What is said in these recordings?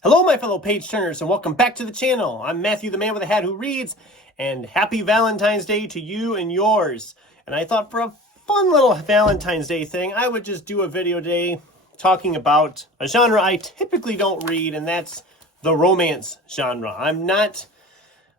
Hello, my fellow page turners, and welcome back to the channel. I'm Matthew, the man with a hat who reads, and happy Valentine's Day to you and yours. And I thought for a fun little Valentine's Day thing, I would just do a video today talking about a genre I typically don't read, and that's the romance genre. I'm not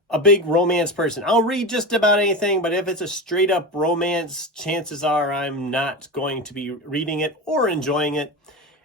a big romance person. I'll read just about anything, but if it's a straight up romance, chances are I'm not going to be reading it or enjoying it.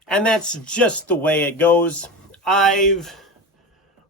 And that's just the way it goes. I've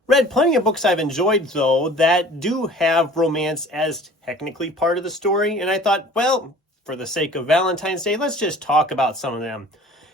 read plenty of books I've enjoyed, though, that do have romance as technically part of the story. And I thought, well, for the sake of Valentine's Day, let's just talk about some of them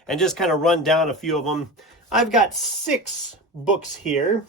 and just kind of run down a few of them. I've got 6 books here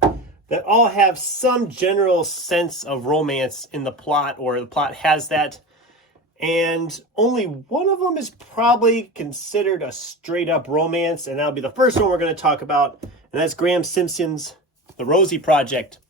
that all have some general sense of romance in the plot, or the plot has that. And only one of them is probably considered a straight up romance, and that'll be the first one we're going to talk about, and that's Graham Simpson's The Rosie Project.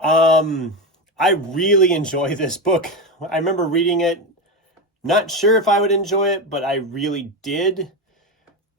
I really enjoy this book. I remember reading it, not sure if I would enjoy it, but I really did.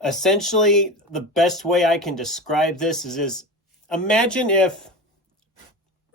Essentially, the best way I can describe this is imagine if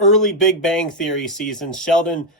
early Big Bang Theory seasons, Sheldon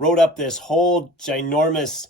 wrote up this whole ginormous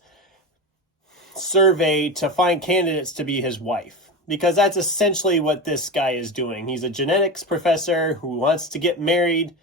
survey to find candidates to be his wife, because that's essentially what this guy is doing. He's a genetics professor who wants to get married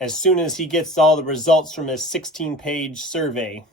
as soon as he gets all the results from his 16-page survey.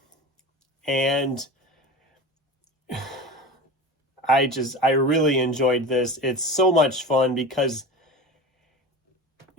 And I really enjoyed this. It's so much fun because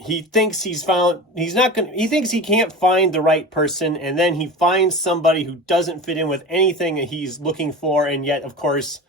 he thinks he thinks he can't find the right person, and then he finds somebody who doesn't fit in with anything that he's looking for. And yet, of course,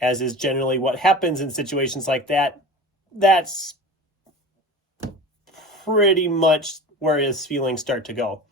as is generally what happens in situations like that, that's pretty much where his feelings start to go.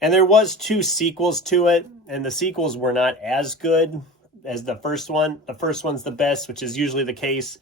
And there was 2 sequels to it, and the sequels were not as good as the first one. The first one's the best, which is usually the case.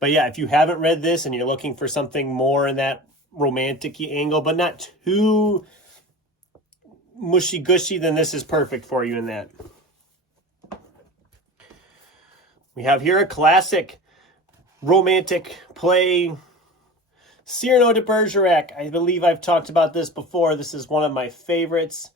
But yeah, if you haven't read this and you're looking for something more in that romantic-y angle, but not too mushy-gushy, then this is perfect for you in that. We have here a classic romantic play, Cyrano de Bergerac. I believe I've talked about this before. This is one of my favorites.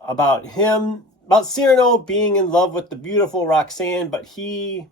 About Cyrano being in love with the beautiful Roxanne, but he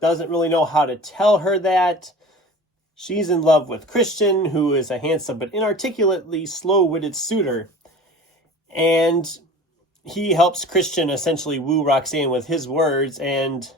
doesn't really know how to tell her that. She's in love with Christian, who is a handsome but inarticulately slow-witted suitor. And he helps Christian essentially woo Roxanne with his words. And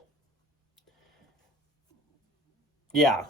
yeah,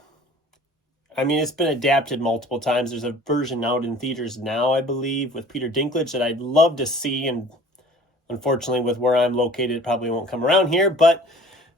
I mean, it's been adapted multiple times. There's a version out in theaters now, I believe, with Peter Dinklage that I'd love to see. And unfortunately, with where I'm located, it probably won't come around here. But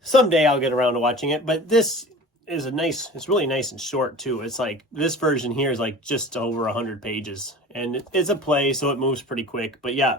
someday I'll get around to watching it. But this is it's really nice and short too. It's like, this version here is like just over 100 pages. And it's a play, so it moves pretty quick. But yeah,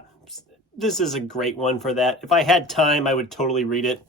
this is a great one for that. If I had time, I would totally read it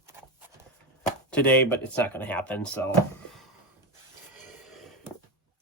today, but it's not going to happen, so.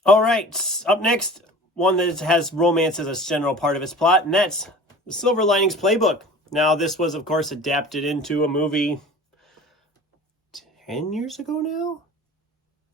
All right, up next, one that has romance as a general part of its plot, and that's The Silver Linings Playbook. Now, this was, of course, adapted into a movie 10 years ago now?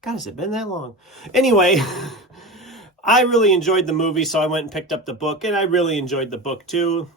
God, has it been that long? Anyway, I really enjoyed the movie, so I went and picked up the book, and I really enjoyed the book too.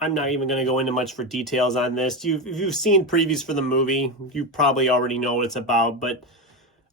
I'm not even going to go into much for details on this. If you've seen previews for the movie, you probably already know what it's about, but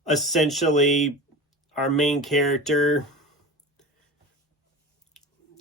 essentially, our main character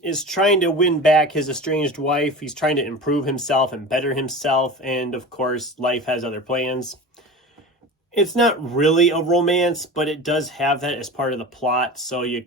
is trying to win back his estranged wife. He's trying to improve himself and better himself, and of course, life has other plans. It's not really a romance, but it does have that as part of the plot, so I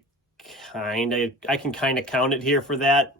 can kind of count it here for that.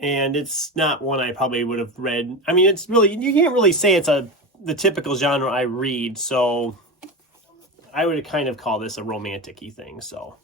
And it's not one I probably would have read. I mean, you can't really say it's the typical genre I read, so I would kind of call this a romantic-y thing, so.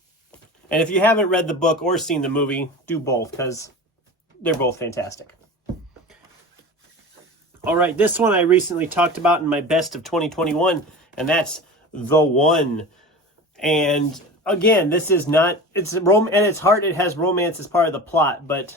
And if you haven't read the book or seen the movie, do both, because they're both fantastic. All right, this one I recently talked about in my best of 2021, and that's The One. And again, this is not, at its heart, it has romance as part of the plot, but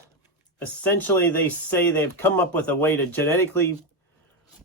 essentially they say they've come up with a way to genetically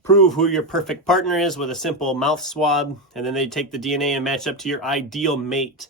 prove who your perfect partner is with a simple mouth swab, and then they take the DNA and match up to your ideal mate.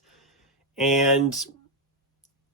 And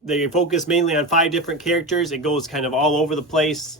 they focus mainly on 5 different characters. It goes kind of all over the place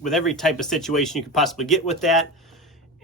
with every type of situation you could possibly get with that.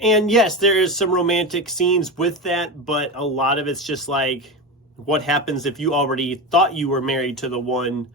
And yes, there is some romantic scenes with that, but a lot of it's just like, what happens if you already thought you were married to the one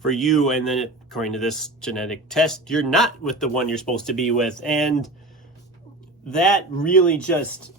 for you, and then according to this genetic test, you're not with the one you're supposed to be with. And that really just,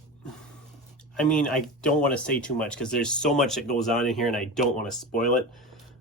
I mean, I don't want to say too much because there's so much that goes on in here and I don't want to spoil it.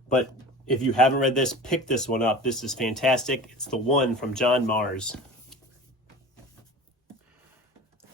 But if you haven't read this, pick this one up. This is fantastic. It's The One from John Mars.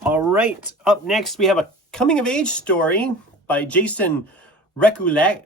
All right, up next we have a coming-of-age story by Jason Rekulak,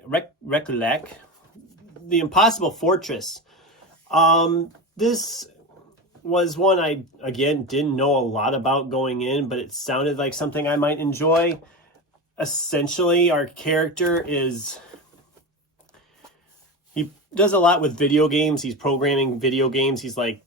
The Impossible Fortress. This was one I, again, didn't know a lot about going in, but it sounded like something I might enjoy. Essentially, our character is, he does a lot with video games. He's programming video games. He's like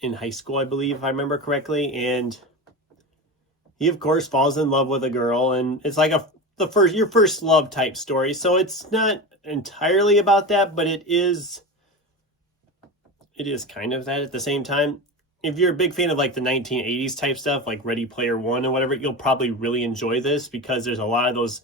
in high school, I believe, if I remember correctly. And he, of course, falls in love with a girl. And it's like your first love type story. So it's not entirely about that, but it is kind of that at the same time. If you're a big fan of like the 1980s type stuff, like Ready Player One or whatever, you'll probably really enjoy this because there's a lot of those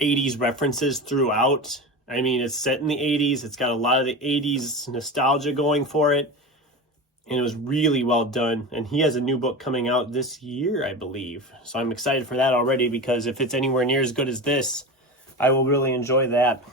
80s references throughout. I mean, it's set in the 80s. It's got a lot of the 80s nostalgia going for it. And it was really well done. And he has a new book coming out this year, I believe. So I'm excited for that already because if it's anywhere near as good as this, I will really enjoy that.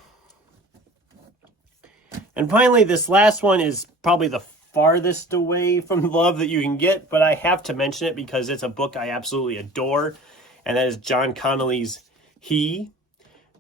And finally, this last one is probably the farthest away from love that you can get, but I have to mention it because it's a book I absolutely adore, and that is John Connolly's He.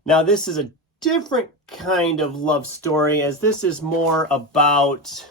Now, this is a different kind of love story, as this is more about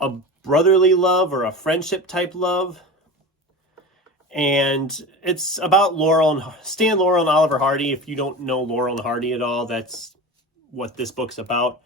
a brotherly love or a friendship type love. And it's about Stan Laurel and Oliver Hardy. If you don't know Laurel and Hardy at all, that's what this book's about.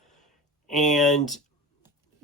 And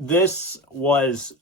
this was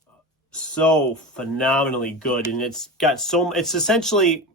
so phenomenally good, and it's essentially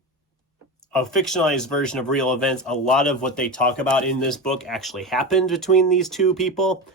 a fictionalized version of real events. A lot of what they talk about in this book actually happened between these two people,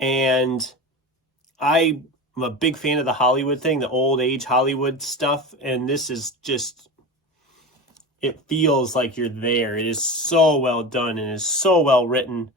and I'm a big fan of the Hollywood thing, the old age Hollywood stuff, and this is just, it feels like you're there. It is so well done and is so well written.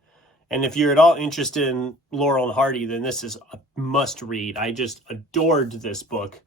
And if you're at all interested in Laurel and Hardy, then this is a must read. I just adored this book.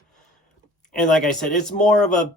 And like I said, it's more of a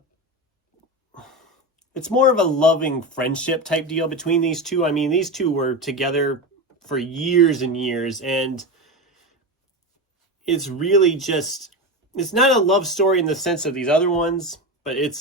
loving friendship type deal between these two. I mean, these two were together for years and years, and it's really just, it's not a love story in the sense of these other ones, but it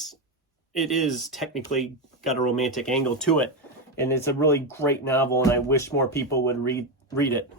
is technically got a romantic angle to it. And it's a really great novel, and I wish more people would read it.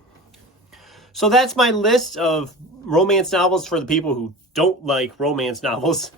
So that's my list of romance novels for the people who don't like romance novels.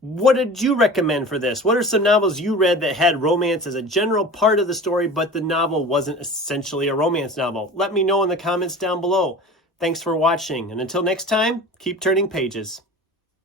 What did you recommend for this? What are some novels you read that had romance as a general part of the story, but the novel wasn't essentially a romance novel? Let me know in the comments down below. Thanks for watching, and until next time, keep turning pages.